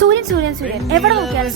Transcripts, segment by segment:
സൂര്യൻ എവിടെ നോക്കിയാലും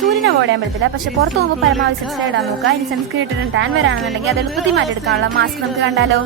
സൂര്യനെ അവോയ്ഡ് ചെയ്യാൻ പറ്റത്തില്ല. പക്ഷെ പുറത്ത് പോകുമ്പോൾ പരമാവധി സൺസ്ക്രീൻ ഇടാൻ നോക്കുക. ഇനി സൺസ്ക്രീൻ ഇട്ടിട്ട് ടാൻ വരാണെന്നുണ്ടെങ്കിൽ അത് എളുപ്പത്തിൽ മാറ്റിയെടുക്കാനുള്ള മാസ്ക് നമുക്ക് കണ്ടാലോ.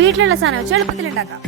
വീട്ടിലുള്ള സാധനം വെച്ച് എളുപ്പത്തിൽ ഉണ്ടാക്കാം.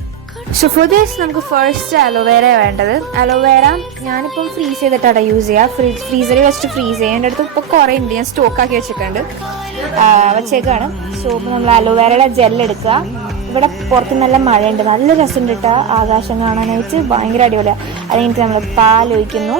സോ ഫോർ ദിസ് നമുക്ക് ഫസ്റ്റ് അലോവേര വേണ്ടത്. അലോവേര ഞാനിപ്പം ഫ്രീസ് ചെയ്തിട്ടാണ് യൂസ് ചെയ്യുക. ഫ്രീസറിൽ വെച്ചിട്ട് ഫ്രീസ് ചെയ്യാം. എൻ്റെ അടുത്ത് ഇപ്പോൾ കുറേ ഉണ്ട്, ഞാൻ സ്റ്റോക്കാക്കി വെച്ചേക്കാണ്. സോ ഇപ്പോൾ നമ്മൾ അലോവേരയുടെ ജെല്ലെടുക്കുക. ഇവിടെ പുറത്ത് നല്ല മഴയുണ്ട്, നല്ല രസമുണ്ട് കേട്ടോ ആകാശം കാണാനായിട്ട്, ഭയങ്കര അടിപൊളിയാണ്. അത് കഴിഞ്ഞിട്ട് നമ്മൾ പാലൊഴിക്കുന്നു,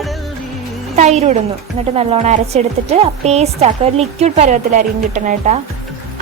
തൈരിടുന്നു, എന്നിട്ട് നല്ലോണം അരച്ചെടുത്തിട്ട് പേസ്റ്റ് ആക്കുക. ഒരു ലിക്വിഡ് പരുവത്തിലായിരിക്കും കിട്ടണം കേട്ടോ.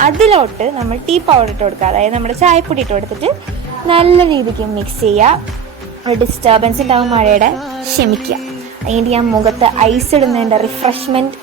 അതിലോട്ട് നമ്മൾ ടീ പൗഡർ ഇട്ട് കൊടുക്കുക, അതായത് നമ്മുടെ ചായപ്പൊടി ഇട്ട് കൊടുത്തിട്ട് നല്ല രീതിക്ക് മിക്സ് ചെയ്യുക. ഡിസ്റ്റർബൻസ് ഉണ്ടാവും മഴയുടെ, ക്ഷമിക്കുക. അതിൻ്റെ ഞാൻ മുഖത്ത് ഐസ് ഇടുന്നതിൻ്റെ റിഫ്രഷ്മെൻറ്റ്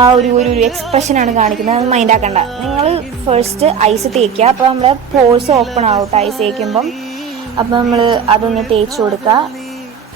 ആ ഒരു എക്സ്പ്രഷനാണ് കാണിക്കുന്നത്. അത് മൈൻഡ് ആക്കണ്ട. നിങ്ങൾ ഫസ്റ്റ് ഐസ് തേക്കുക. അപ്പോൾ നമ്മൾ പോഴ്സ് ഓപ്പൺ ആവും ഐസ് തേക്കുമ്പം. അപ്പോൾ നമ്മൾ അതൊന്ന് തേച്ച് കൊടുക്കുക.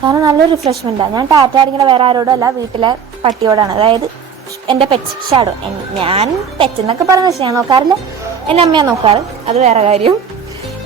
കാരണം നല്ലൊരു റിഫ്രഷ്മെൻറ്റാണ്. ഞാൻ ടാറ്റ അടിക്കുന്ന വേറെ ആരോടും അല്ല, വീട്ടിലെ പട്ടിയോടാണ്. അതായത് എൻ്റെ പെറ്റ് ഷാഡോ. ഞാൻ പെറ്റ് എന്നൊക്കെ പറയുന്നത് പക്ഷേ ഞാൻ നോക്കാറില്ല, എൻ്റെ അമ്മയാണ് നോക്കാറ്, അത് വേറെ കാര്യം.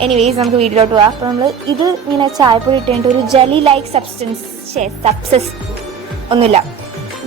എനിവേസ് നമുക്ക് വീട്ടിലോട്ട് പോകാം. അപ്പോൾ നമ്മൾ ഇത് ഇങ്ങനെ ചായപ്പൊടി ഇട്ട് ഒരു ജെല്ലി ലൈക്ക് സബ്സസ് ഒന്നുമില്ല,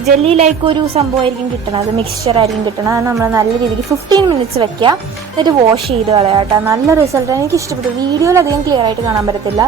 ജെല്ലി ലൈക്ക് ഒരു സംഭവമായിരിക്കും കിട്ടണം, അത് മിക്സ്ചറായിരിക്കും കിട്ടണം. അത് നമ്മൾ നല്ല രീതിക്ക് 15 മിനിറ്റ്സ് വെക്കുക, എന്നിട്ട് വാഷ് ചെയ്ത് കളയാം കേട്ടോ. നല്ല റിസൾട്ടാണ്, എനിക്ക് ഇഷ്ടപ്പെട്ടു. വീഡിയോയിൽ അധികം ക്ലിയർ ആയിട്ട് കാണാൻ പറ്റത്തില്ല,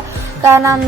കാരണം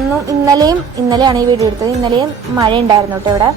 ഇന്നലെയാണ് ഈ വീഡിയോ എടുത്തത്. ഇന്നലെയും മഴ ഉണ്ടായിരുന്നു കേട്ടോ ഇവിടെ.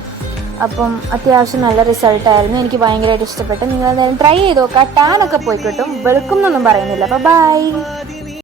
അപ്പം അത്യാവശ്യം നല്ല റിസൾട്ടായിരുന്നു, എനിക്ക് ഭയങ്കരമായിട്ട് ഇഷ്ടപ്പെട്ടു. നിങ്ങൾ എന്തായാലും ട്രൈ ചെയ്ത് നോക്കുക. ടാനൊക്കെ പോയി കിട്ടും, വെളുക്കും എന്നൊന്നും പറയുന്നില്ല. അപ്പോൾ ബൈ.